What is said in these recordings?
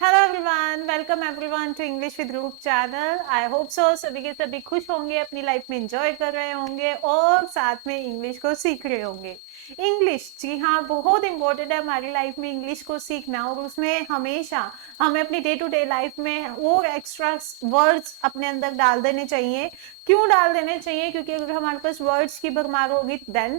Hello everyone, welcome everyone to English with group channel. I hope so सभी के सभी खुश होंगे, अपनी लाइफ में एंजॉय कर रहे होंगे और साथ में इंग्लिश को सीख रहे होंगे। इंग्लिश, जी हाँ, बहुत इंपॉर्टेंट है हमारी लाइफ में इंग्लिश को सीखना, और उसमें हमेशा हमें अपनी डे टू डे लाइफ में और एक्स्ट्रा वर्ड्स अपने अंदर डाल देने चाहिए। क्यों डाल देने चाहिए? क्योंकि अगर हमारे पास वर्ड्स की भरमार होगी then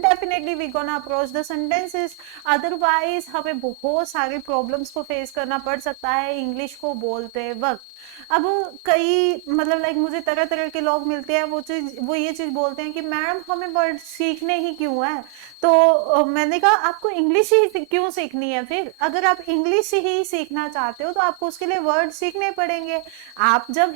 definitely we gonna approach the sentences. Otherwise हमें बहुत सारी प्रॉब्लम्स को फेस करना पड़ सकता है इंग्लिश को बोलते वक्त। अब कई मतलब लाइक मुझे तरह तरह के लोग मिलते हैं, वो ये चीज बोलते हैं कि मैडम हमें वर्ड सीखने ही क्यों है। तो मैंने कहा आपको इंग्लिश ही क्यों सीखनी है? फिर अगर आप इंग्लिश ही सीखना चाहते हो तो आपको उसके लिए वर्ड सीखने पड़ेंगे। आप जब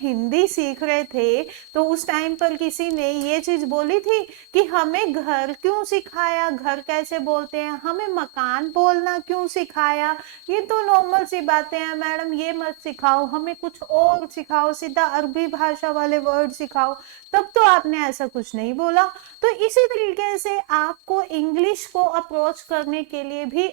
हिंदी सीख रहे थे तो उस टाइम पर किसी ने ये चीज बोली थी कि हमें घर क्यों सिखाया, घर कैसे बोलते हैं, हमें मकान बोलना क्यों सिखाया? ये तो नॉर्मल सी बातें हैं मैडम, ये मत सिखाओ, हमें कुछ और सिखाओ, सीधा अरबी भाषा वाले वर्ड सिखाओ। तब तो आपने ऐसा कुछ नहीं बोला। तो इसी तरीके से आपको इंग्लिश को अप्रोच करने के लिए भी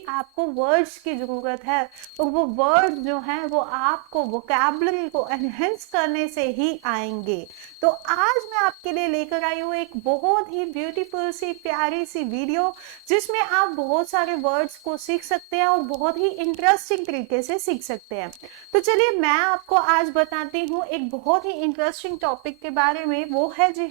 आपको वर्ड्स की जरूरत है, और वो वर्ड जो है वो आपको वोकैबुलरी को एनहेंस करने से ही आएंगे। तो आज मैं आपके लिए लेकर आई हूँ एक बहुत ही ब्यूटीफुल सी प्यारी सी वीडियो, जिसमें आप बहुत सारे वर्ड्स को सीख सकते हैं और बहुत ही इंटरेस्टिंग तरीके से सीख सकते हैं। तो चलिए मैं आपको आज बताती हूँ एक बहुत ही इंटरेस्टिंग टॉपिक के बारे में। वो है जी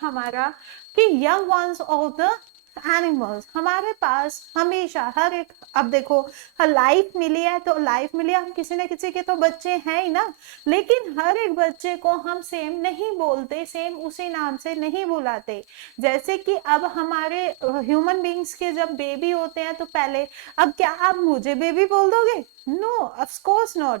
हमारा कि young ones of the animals. हमारे पास हमेशा हर एक, अब देखो, लाइफ मिली है तो लाइफ मिली है, हम किसी न किसी के तो बच्चे हैं ही ना, लेकिन हर एक बच्चे को हम सेम नहीं बोलते, सेम उसी नाम से नहीं बुलाते। जैसे कि अब हमारे ह्यूमन बींग्स के जब बेबी होते हैं तो पहले, अब क्या आप मुझे बेबी बोल दोगे? No, of course not.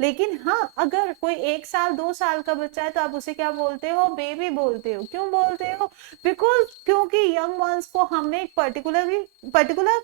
लेकिन हाँ, अगर कोई 1 साल 2 साल का बच्चा है तो आप उसे क्या बोलते हो? बेबी बोलते हो। क्यों बोलते हो? बिकॉज क्योंकि यंग वंस को हमने एक पर्टिकुलर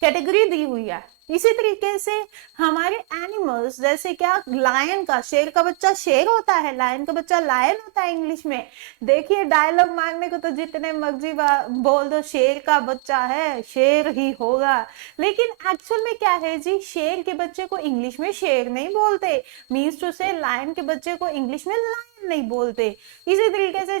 कैटेगरी दी हुई है। इसी तरीके से हमारे एनिमल्स, जैसे क्या, लायन का, शेर का बच्चा शेर होता है, लायन का बच्चा लायन होता है इंग्लिश में। देखिए डायलॉग मारने को तो जितने मर्जी बोल दो, शेर का बच्चा है शेर ही होगा। लेकिन एक्चुअल में क्या है जी, शेर के बच्चे को इंग्लिश में शेर नहीं बोलते, मीन्स टू से लायन के बच्चे को इंग्लिश में लायन नहीं बोलते। इसी तरीके से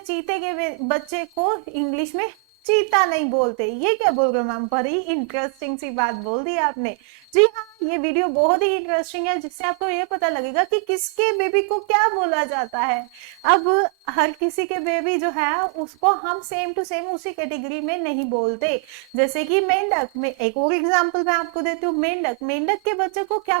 चीते के बच्चे को इंग्लिश में चीता नहीं बोलते। ये क्या बोल रहे हो मैम? बड़ी इंटरेस्टिंग सी बात बोल दी आपने। जी हाँ, ये वीडियो बहुत ही इंटरेस्टिंग है, जिससे आपको ये पता लगेगा कि किसके बेबी को क्या बोला जाता है। अब हर किसी के बेबी जो है उसको हम सेम टू सेम उसी कैटेगरी में नहीं बोलते। जैसे कि मेंढक में, एक और एग्जांपल मैं आपको देती हूँ। मेंढक, मेंढक के बच्चे को क्या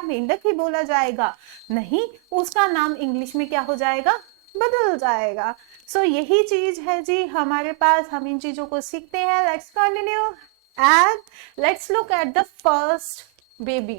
मेंढक ही बोला जाएगा? नहीं, उसका नाम इंग्लिश में क्या हो जाएगा? बदल जाएगा। सो यही चीज है जी हमारे पास, हम इन चीजों को सीखते हैं। Let's continue and let's look at the first baby.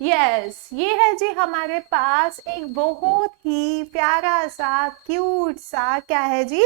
Yes, ये है जी हमारे पास एक बहुत ही प्यारा सा क्यूट सा, क्या है जी,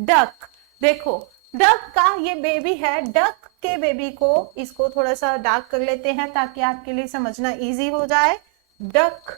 डक। देखो, डक का ये बेबी है। डक के बेबी को, इसको थोड़ा सा डार्क कर लेते हैं ताकि आपके लिए समझना इजी हो जाए। डक,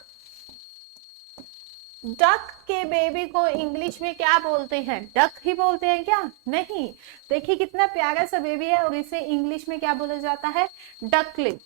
डक के बेबी को इंग्लिश में क्या बोलते हैं? डक ही बोलते हैं क्या? नहीं। देखिए कितना प्यारा सा बेबी है, और इसे इंग्लिश में क्या बोला जाता है? डकलिंग।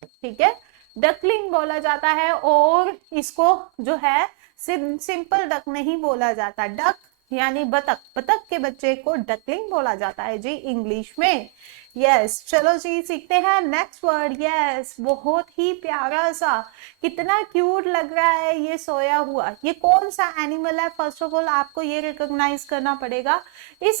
ठीक है, डकलिंग बोला जाता है। और इसको जो है सिंपल डक नहीं बोला जाता। डक यानी बतख, बतख के बच्चे को डकलिंग बोला जाता है जी इंग्लिश में। यस, चलो जी सीखते हैं नेक्स्ट वर्ड। यस, बहुत ही प्यारा सा, कितना क्यूट लग रहा है ये सोया हुआ। ये कौन सा एनिमल है? फर्स्ट ऑफ ऑल आपको ये रिकॉग्नाइज करना पड़ेगा, इस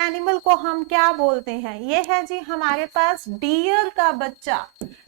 एनिमल को हम क्या बोलते हैं। ये है जी हमारे पास डियर का बच्चा।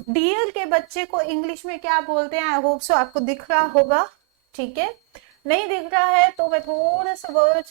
डियर के बच्चे को इंग्लिश में क्या बोलते हैं? आई होप सो आपको दिख रहा होगा। ठीक है, नहीं दिख रहा है तो मैं थोड़ा सा वर्ड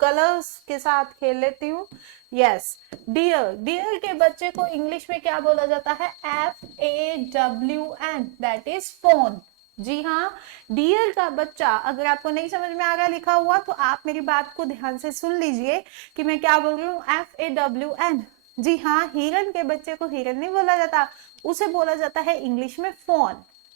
कलर्स के साथ खेल लेती हूँ। यस, डियर, डियर के बच्चे को इंग्लिश में क्या बोला जाता है? FAWN, that is fawn. जी हाँ, डियर का बच्चा, अगर आपको नहीं समझ में आ रहा लिखा हुआ तो आप मेरी बात को ध्यान से सुन लीजिए कि मैं क्या बोल रही हूँ। FAWN। जी हाँ, हिरन के बच्चे को हिरन नहीं बोला जाता, उसे बोला जाता है इंग्लिश में फोन।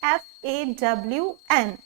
FAWN।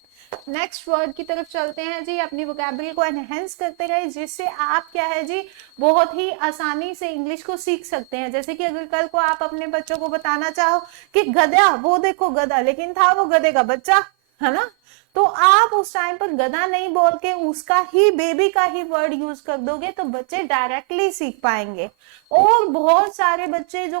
नेक्स्ट वर्ड की तरफ चलते हैं जी। अपनी वोकैबुलरी को एनहेंस करते रहे, जिससे आप क्या है जी, बहुत ही आसानी से इंग्लिश को सीख सकते हैं। जैसे कि अगर कल को आप अपने बच्चों को बताना चाहो कि गधा, वो देखो गधा, लेकिन था वो गधे का बच्चा, है ना। तो आप उस टाइम पर गधा नहीं बोल के उसका ही बेबी का ही वर्ड यूज कर दोगे तो बच्चे डायरेक्टली सीख पाएंगे। और बहुत सारे बच्चे जो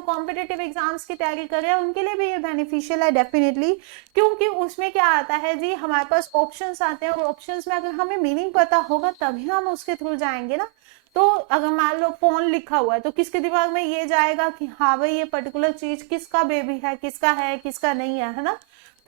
कॉम्पिटिटिव एग्जाम्स की तैयारी कर रहे हैं उनके लिए भी ये बेनिफिशियल है डेफिनेटली, क्योंकि उसमें क्या आता है जी, हमारे पास ऑप्शंस आते हैं और ऑप्शंस में अगर हमें मीनिंग पता होगा तभी हम उसके थ्रू जाएंगे ना। तो अगर मान लो फोन लिखा हुआ है तो किसके दिमाग में ये जाएगा कि हाँ भाई ये पर्टिकुलर चीज किसका बेबी है किसका नहीं है ना।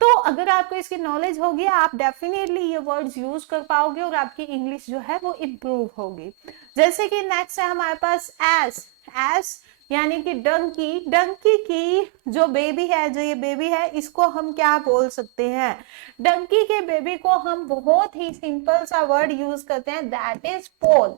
तो अगर आपको इसकी नॉलेज होगी आप डेफिनेटली ये वर्ड्स यूज कर पाओगे और आपकी इंग्लिश जो है वो इम्प्रूव होगी। जैसे कि नेक्स्ट है हमारे पास एस। एस यानी कि डंकी। डंकी की जो बेबी है, जो ये बेबी है, इसको हम क्या बोल सकते हैं? डंकी के बेबी को हम बहुत ही सिंपल सा वर्ड यूज करते हैं, that is foal.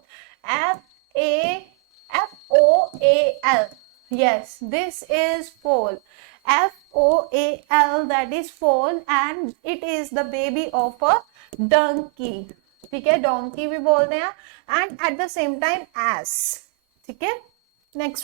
FOAL. Yes, this is foal. FOAL, that is foal, and it is the baby of a donkey. ठीक है, donkey भी बोलते हैं, and at the same time ass. ठीक है, next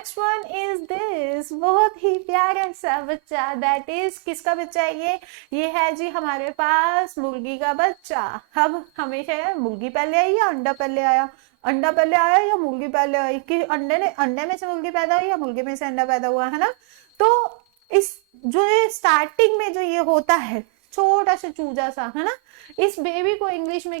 one is this, बहुत ही प्यारा सा बच्चा, that is किसका बच्चा है ये है जी हमारे पास मुर्गी का बच्चा। अब हमेशा मुर्गी पहले आई या अंडा पहले आया, अंडा पहले आया या मुर्गी पहले आई, कि अंडे में से मुर्गी पैदा हुई या मुर्गी में से अंडा पैदा हुआ, है ना। तो इस जो ये स्टार्टिंग में जो ये होता है छोटा सा चूजा सा, है ना, इस बेबी को इंग्लिश में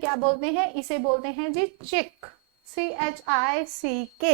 क्या बोलते हैं? इसे बोलते हैं जी चिक। CHICK।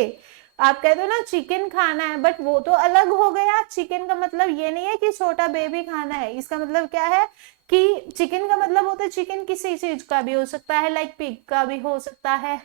आप कहते हो ना चिकन खाना है, बट वो तो अलग हो गया। चिकन का मतलब ये नहीं है कि छोटा बेबी खाना है, इसका मतलब क्या है कि चिकन का मतलब होता है चिकन किसी चीज का भी हो सकता है, लाइक पिग का भी हो सकता है,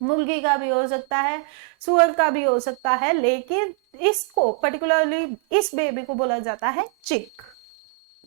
मुर्गी का भी हो सकता है, सुअर का भी हो सकता है, लेकिन इसको पर्टिकुलरली इस बेबी को बोला जाता है चिक।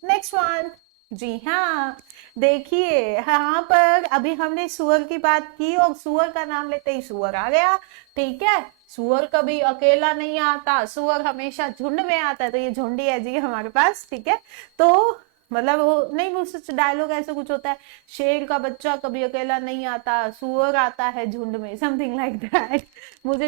नेक्स्ट वन, जी हाँ, देखिए यहाँ पर अभी हमने सुअर की बात की और सुअर का नाम लेते ही सुअर आ गया। ठीक है, सुअर कभी अकेला नहीं आता, सुअर हमेशा झुंड में आता है, तो ये झुंडी है जी हमारे पास। ठीक है, तो मतलब वो नहीं, वो सच डायलॉग ऐसा कुछ होता है, शेर का बच्चा कभी अकेला नहीं आता, सुअर आता है झुंड में, समथिंग लाइक दैट। मुझे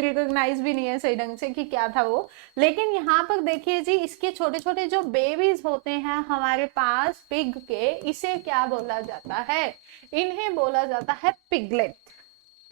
रिकॉग्नाइज भी नहीं है सही ढंग से कि क्या था वो। लेकिन यहाँ पर देखिए जी, इसके छोटे छोटे जो बेबीज होते हैं हमारे पास पिग के, इसे क्या बोला जाता है? इन्हें बोला जाता है पिगलेट।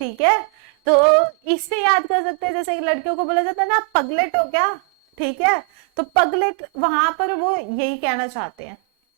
ठीक है, तो इससे याद कर सकते हैं, जैसे लड़कियों को बोला जाता है ना पगलेट हो क्या। ठीक है, तो पगलेट वहां पर वो यही कहना चाहते हैं,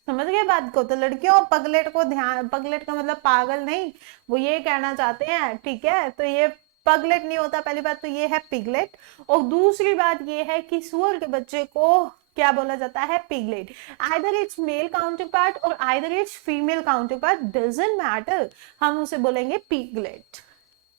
समझ गए बात को। तो लड़कियों पगलेट को ध्यान, पगलेट का मतलब पागल नहीं, वो ये कहना चाहते हैं। ठीक है, तो ये पगलेट नहीं होता, पहली बात तो ये है पिगलेट। और दूसरी बात ये है कि सुअर के बच्चे को क्या बोला जाता है? Piglet. Either it's male counterpart और either it's female counterpart, doesn't matter, हम उसे बोलेंगे piglet.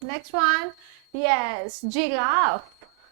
Next one, yes, giraffe.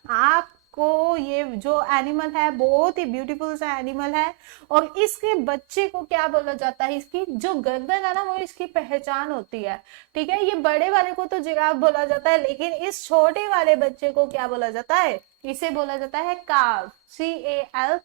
आपको ये जो एनिमल है बहुत ही ब्यूटीफुल सा एनिमल है, और इसके बच्चे को क्या बोला जाता है? इसकी जो गर्दन है ना वो इसकी पहचान होती है। ठीक है, ये बड़े वाले को तो जिराफ बोला जाता है, लेकिन इस छोटे वाले बच्चे को क्या बोला जाता है? इसे बोला जाता है काफ। CALF।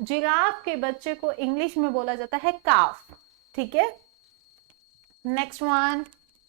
जिराफ के बच्चे को इंग्लिश में बोला जाता है काफ। ठीक है, नेक्स्ट वन,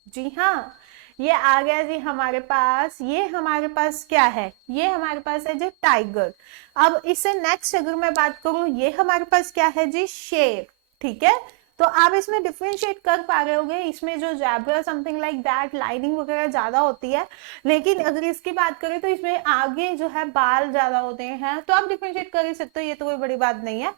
जी हाँ, ये आ गया जी हमारे पास। ये हमारे पास क्या है? ये हमारे पास है जी टाइगर। अब इससे नेक्स्ट अगर मैं बात करूं, ये हमारे पास क्या है जी? शेर। ठीक है, तो आप इसमें डिफरेंशिएट कर पा रहे होंगे, इसमें जो zebra something like that lining वगैरह ज्यादा होती है, लेकिन अगर इसकी बात करें तो इसमें आगे जो है बाल ज्यादा होते हैं, तो आप डिफरेंशिएट कर ही सकते हो, ये तो कोई बड़ी बात नहीं है।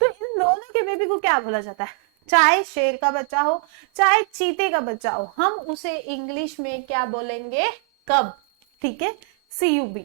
तो इन दोनों के बेबी को क्या बोला जाता है? चाहे शेर का बच्चा हो चाहे चीते का बच्चा हो, हम उसे इंग्लिश में क्या बोलेंगे? कब। ठीक है, CUB।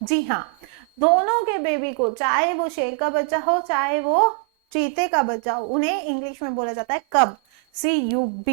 जी हाँ, दोनों के बेबी को, चाहे वो शेर का बच्चा हो चाहे वो चीते का बच्चा हो, उन्हें इंग्लिश में बोला जाता है कब। CUB।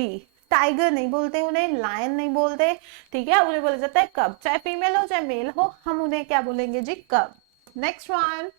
टाइगर नहीं बोलते उन्हें, लायन नहीं बोलते। ठीक है, उन्हें बोला जाता है कब, चाहे फीमेल हो चाहे मेल हो, हम उन्हें क्या बोलेंगे जी? कब। नेक्स्ट वन,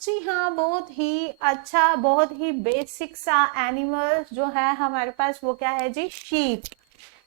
जी हाँ, बहुत ही अच्छा, बहुत ही बेसिक सा एनिमल जो है हमारे पास वो क्या है जी? शीप।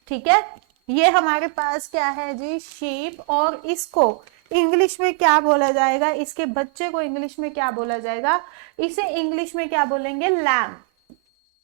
ठीक है, ये हमारे पास क्या है जी? शीप। और इसको इंग्लिश में क्या बोला जाएगा? इसके बच्चे को इंग्लिश में क्या बोला जाएगा? इसे इंग्लिश में क्या बोलेंगे? लैम।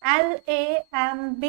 LAMB।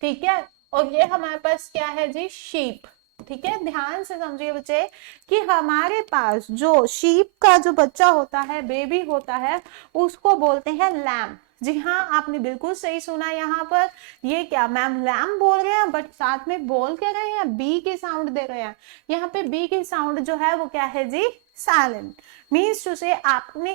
ठीक है, और ये हमारे पास क्या है जी? शीप। ठीक है, ध्यान से समझिए बच्चे कि हमारे पास जो शीप का जो बच्चा होता है, बेबी होता है, उसको बोलते हैं लैम। जी हाँ, आपने बिल्कुल सही सुना। यहाँ पर ये क्या मैम लैम बोल रहे हैं, बट साथ में बोल क्या रहे हैं, बी की साउंड दे रहे हैं। यहाँ पे बी की साउंड जो है वो क्या है जी, साइलेंट। मीन्स टू से आपने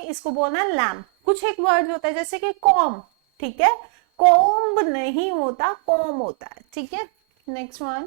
इसको बोलना लैम। कुछ एक वर्ड होता है जैसे कि कॉम, ठीक है, कॉम्ब नहीं होता, कॉम होता है, ठीक है। नेक्स्ट वन,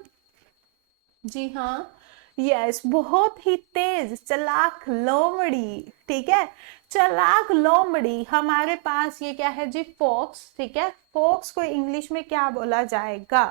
जी हाँ, यस, बहुत ही तेज, चालाक लोमड़ी, ठीक है। चालाक लोमड़ी, हमारे पास ये क्या है जी, फॉक्स, ठीक है। फॉक्स को इंग्लिश में क्या बोला जाएगा,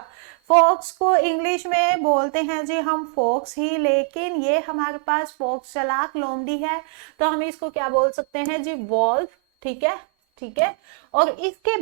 फॉक्स को इंग्लिश में बोलते हैं जी हम फॉक्स ही, लेकिन ये हमारे पास फॉक्स चालाक लोमड़ी है तो हम इसको क्या बोल सकते हैं जी, वॉल्फ, ठीक है, ठीक है। और इसके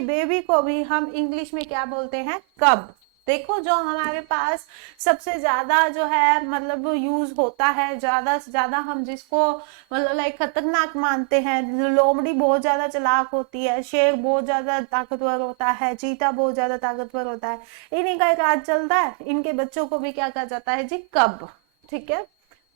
बेबी को भी हम इंग्लिश में क्या बोलते हैं, कब। देखो जो हमारे पास सबसे ज्यादा जो है मतलब यूज होता है, ज्यादा से ज्यादा हम जिसको मतलब लाइक खतरनाक मानते हैं, लोमड़ी बहुत ज्यादा चालाक होती है, शेर बहुत ज्यादा ताकतवर होता है, चीता बहुत ज्यादा ताकतवर होता है, इन्हीं का एक राज चलता है, इनके बच्चों को भी क्या कहा जाता है जी, कब, ठीक है।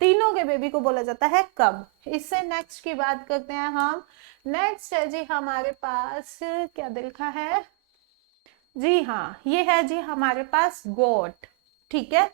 तीनों के बेबी को बोला जाता है कब। इससे नेक्स्ट की बात करते हैं हम। नेक्स्ट है जी हमारे पास क्या लिखा है, जी हाँ, ये है जी हमारे पास गोट, ठीक है।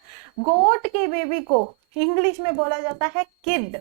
गोट के बेबी को इंग्लिश में बोला जाता है किड,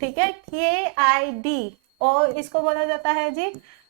ठीक है, KID, और इसको बोला जाता है जी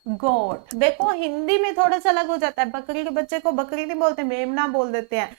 गोट। देखो हिंदी में थोड़ा सा अलग हो जाता है, बकरी के बच्चे को बकरी नहीं बोलते, मेमना बोल देते हैं,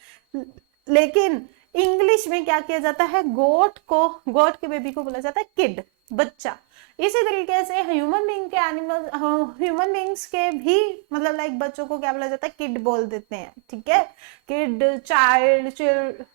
लेकिन इंग्लिश में क्या किया जाता है, गोट के बेबी को बोला जाता है किड, बच्चा। इसी तरीके से ह्यूमन बींग्स के भी मतलब लाइक बच्चों को क्या बोला जाता है, किड बोल देते हैं, ठीक है। किड, चाइल्ड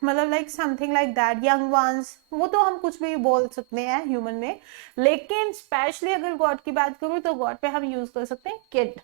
मतलब like something like that, young ones, वो तो हम कुछ भी बोल सकते हैं ह्यूमन में, लेकिन स्पेशली अगर गॉड की बात करूं तो गॉड पे हम यूज कर सकते हैं किड।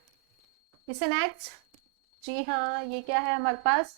इसे नेक्स्ट, जी हाँ, ये क्या है हमारे पास,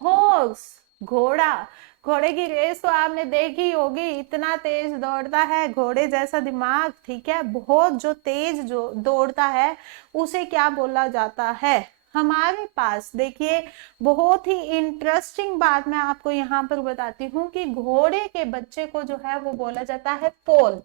हॉर्स, घोड़ा। घोड़े की रेस तो आपने देखी होगी, इतना तेज दौड़ता है, घोड़े जैसा दिमाग, ठीक है, बहुत जो तेज जो दौड़ता है उसे क्या बोला जाता है हमारे पास। देखिए बहुत ही इंटरेस्टिंग बात मैं आपको यहाँ पर बताती हूँ कि घोड़े के बच्चे को जो है वो बोला जाता है पोल,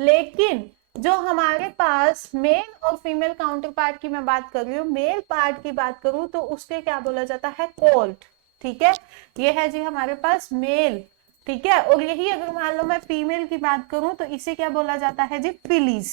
लेकिन जो हमारे पास मेल और फीमेल काउंटर पार्ट की मैं बात कर रही हूँ, मेल पार्ट की बात करूं तो उसके क्या बोला जाता है, कोल्ट, ठीक है। ये है जी हमारे पास मेल, ठीक है। और यही अगर मान लो मैं फीमेल की बात करूं तो इसे क्या बोला जाता है जी, फिलीज।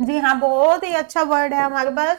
जी हाँ, बहुत ही अच्छा वर्ड है हमारे पास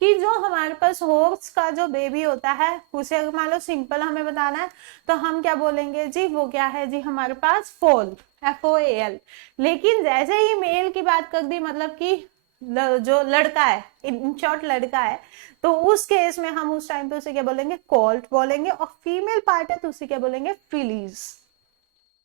कि जो हमारे पास हॉर्स का जो बेबी होता है उसे अगर मान लो सिंपल हमें बताना है तो हम क्या बोलेंगे जी, वो क्या है जी हमारे पास फोल, FOAL। लेकिन जैसे ही मेल की बात कर दी, मतलब कि जो लड़का है, इन शॉर्ट लड़का है, तो उस केस में हम उस टाइम पे उसे क्या बोलेंगे, कोल्ट बोलेंगे, और फीमेल पार्ट है तो उसे क्या बोलेंगे, फिलीज।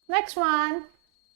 नेक्स्ट वन,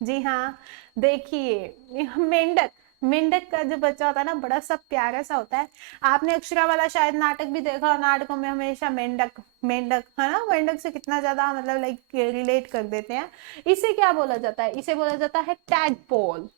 जी हाँ, देखिए मेंढक। मेंढक का जो बच्चा होता है ना, बड़ा सा प्यारा सा होता है। आपने अक्षरा वाला शायद नाटक भी देखा, नाटकों में हमेशा मेंढक मेंढक है ना, मेंढक से कितना ज्यादा मतलब लाइक रिलेट कर देते हैं। इसे क्या बोला जाता है, इसे बोला जाता है टैडपोल।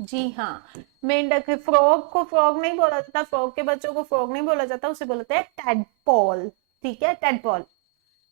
जी हाँ, मेंढक, फ्रॉग को फ्रॉग नहीं बोला जाता, फ्रॉग के बच्चों को फ्रॉग नहीं बोला जाता, उसे बोलते हैं टैडपोल, ठीक है, टैडपोल।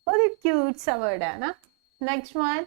बहुत ही क्यूट सा वर्ड है ना। नेक्स्ट वन,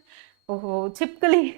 ओहो, छिपकली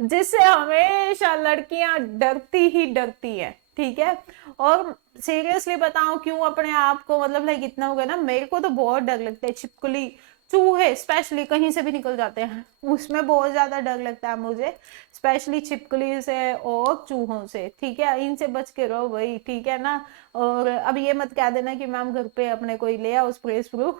जिससे हमेशा लड़कियां डरती ही डरती है, ठीक है। और सीरियसली बताऊं क्यों अपने आप को मतलब लाइक इतना हो गया ना, मेरे को तो बहुत डर लगता है छिपकली, चूहे स्पेशली कहीं से भी निकल जाते हैं, उसमें बहुत ज्यादा डर लगता है मुझे, स्पेशली छिपकली से और चूहों से, ठीक है, इनसे बच के रहो भाई, ठीक है ना। और अब ये मत कह देना कि मैम घर पे अपने कोई ले आओ स्प्रे स्प्रू,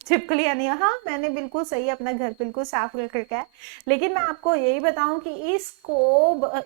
छिपकली नहीं। हाँ, मैंने बिल्कुल सही अपना घर बिल्कुल साफ रख रखा है, लेकिन मैं आपको यही बताऊं कि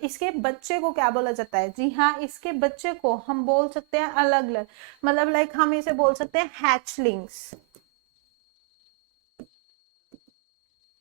इसके बच्चे को क्या बोला जाता है, जी हाँ, इसके बच्चे को हम बोल सकते हैं अलग अलग, मतलब लाइक हम इसे बोल सकते हैं हैचलिंग्स।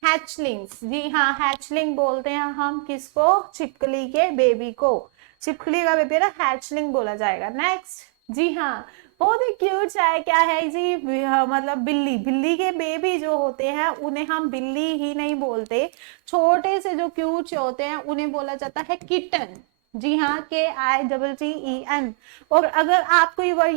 हैचलिंग्स, जी हाँ, हैचलिंग बोलते हैं हम किसको, छिपकली के बेबी को, छिपकली का बेबी ना हैचलिंग बोला जाएगा। नेक्स्ट, जी हाँ, बहुत ही क्यूट सा है, क्या है जी, मतलब बिल्ली। बिल्ली के बेबी जो होते हैं उन्हें हम बिल्ली ही नहीं बोलते, छोटे से जो क्यूट से होते हैं उन्हें बोला जाता है किटन। जी हाँ, KITTEN। और अगर आपको ये वर्ड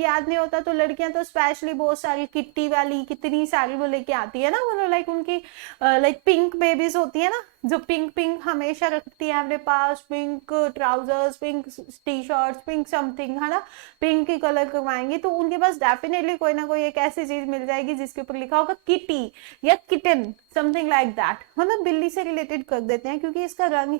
याद नहीं होता तो लड़कियां तो स्पेशली बहुत सारी किट्टी वाली कितनी सारी वो लेके आती है ना, मतलब लाइक उनकी लाइक पिंक बेबीज होती है ना, जो पिंक पिंक हमेशा रखती है अपने पास, pink trousers, pink T shirt, pink something, है ना, पिंक की कलर करवाएंगी तो उनके पास डेफिनेटली कोई ना कोई एक ऐसी चीज मिल जाएगी जिसके ऊपर लिखा होगा किटी या किटन, समथिंग लाइक दैट। मतलब बिल्ली से रिलेटेड कर देते हैं क्योंकि इसका रंग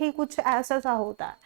ही कुछ ऐसा सा होता है,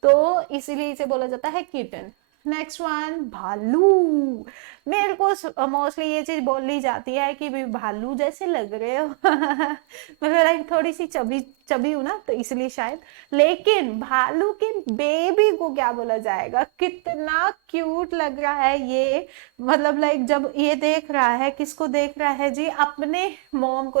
तो इसीलिए इसे बोला जाता है किटन। नेक्स्ट वन, भालू। मेरे को मोस्टली ये चीज बोली जाती है कि भी भालू जैसे लग रहे हो मतलब लाइक थोड़ी सी चबी चबी हूं ना तो इसलिए शायद, लेकिन भालू के बेबी को क्या बोला जाएगा, कितना क्यूट लग रहा है ये, मतलब लाइक जब ये देख रहा है, किसको देख रहा है जी, अपने मॉम को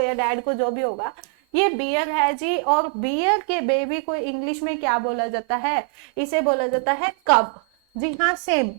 या डैड को जो भी होगा, ये बियर है जी। और बियर के बेबी को इंग्लिश में क्या बोला जाता है, इसे बोला जाता है कब। जी हाँ, सेम।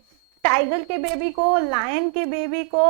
टाइगर के बेबी को, लायन के बेबी को,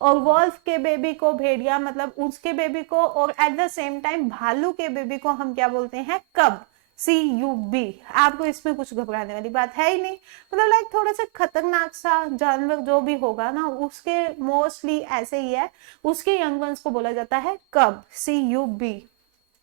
और वॉल्फ के बेबी को, भेड़िया मतलब उसके बेबी को, और एट द सेम टाइम भालू के बेबी को हम क्या बोलते हैं, कब, CUB। आपको इसमें कुछ घबराने वाली बात है ही नहीं, मतलब लाइक थोड़ा सा खतरनाक सा जानवर जो भी होगा ना उसके मोस्टली ऐसे ही है, उसके यंग वंस को बोला जाता है कब, CUB।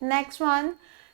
नेक्स्ट वन,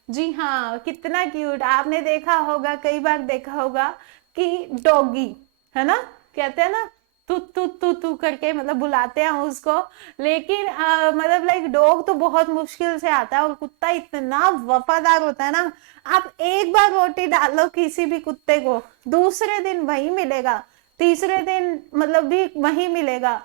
जी हाँ, कितना क्यूट, आपने देखा होगा, कई बार देखा होगा कि डॉगी, है ना, कहते हैं ना तू तू तू तू करके, मतलब बुलाते हैं उसको, लेकिन मतलब लाइक डॉग तो बहुत मुश्किल से आता है, और कुत्ता इतना वफादार होता है ना, आप एक बार रोटी डाल लो किसी भी कुत्ते को, दूसरे दिन वही मिलेगा, तीसरे दिन मतलब भी वही मिलेगा।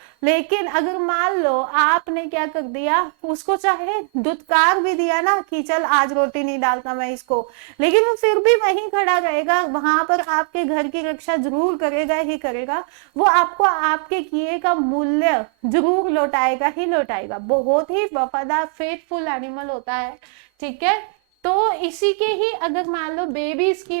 लेकिन अगर मान लो आपने क्या कर दिया, उसको चाहे दुत्कार भी दिया ना कि चल आज रोटी नहीं डालता मैं इसको, लेकिन वो फिर भी वहीं खड़ा रहेगा, वहां पर आपके घर की रक्षा जरूर करेगा ही करेगा, वो आपको आपके किए का मूल्य जरूर लौटाएगा ही लौटाएगा, बहुत ही वफादार फेथफुल एनिमल होता है, ठीक है। तो इसी के ही अगर मान लो बेबीज की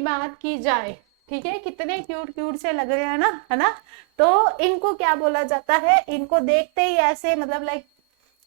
बात की जाए, ठीक है, कितने क्यूट क्यूट से लग रहे हैं ना, है ना, तो इनको क्या बोला जाता है, इनको देखते ही ऐसे मतलब लाइक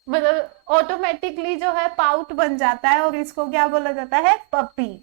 मतलब ऑटोमेटिकली जो है पाउट बन जाता है, और इसको क्या बोला जाता है, पपी।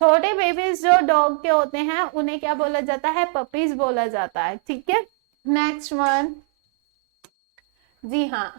छोटे बेबीज जो डॉग के होते हैं उन्हें क्या बोला जाता है, पपीज बोला जाता है, ठीक है। नेक्स्ट वन, जी हाँ,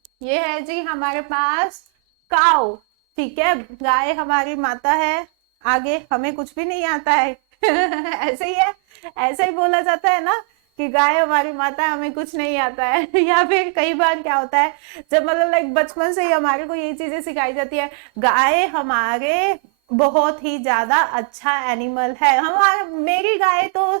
ये है जी हमारे पास काउ, ठीक है, गाय हमारी माता है, आगे हमें कुछ भी नहीं आता है ऐसे ही है, ऐसे ही बोला जाता है ना कि गाय हमारी माता है, हमें कुछ नहीं आता है या फिर कई बार क्या होता है, जब मतलब लाइक बचपन से ही हमारे को ये चीजें सिखाई जाती है, गाय हमारे बहुत ही ज्यादा अच्छा एनिमल है, हमारा मेरी गाय तो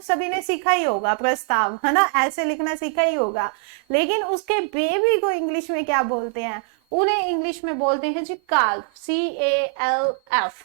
सभी ने सीखा ही होगा, प्रस्ताव, है ना, ऐसे लिखना सीखा ही होगा, लेकिन उसके बेबी को इंग्लिश में क्या बोलते हैं, उन्हें इंग्लिश में बोलते हैं जी काल्फ, CALF।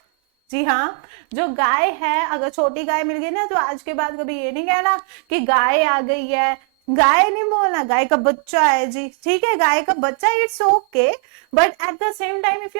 जी हाँ, जो गाय है, अगर छोटी गाय मिल गई ना तो आज के बाद कभी ये नहीं कहना कि गाय आ गई है, गाय नहीं बोलना, गाय का बच्चा है जी, ठीक है, गाय का बच्चा, it's okay, but at the same time if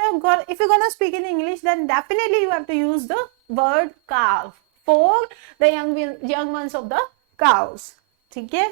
you're gonna speak in English then definitely you have to use the word calf for the young ones of the cows, ठीक है।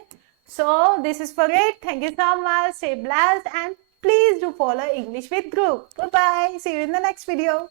So this is for it, thank you so much, stay blessed and please do follow English with Group, bye bye, see you in the next video.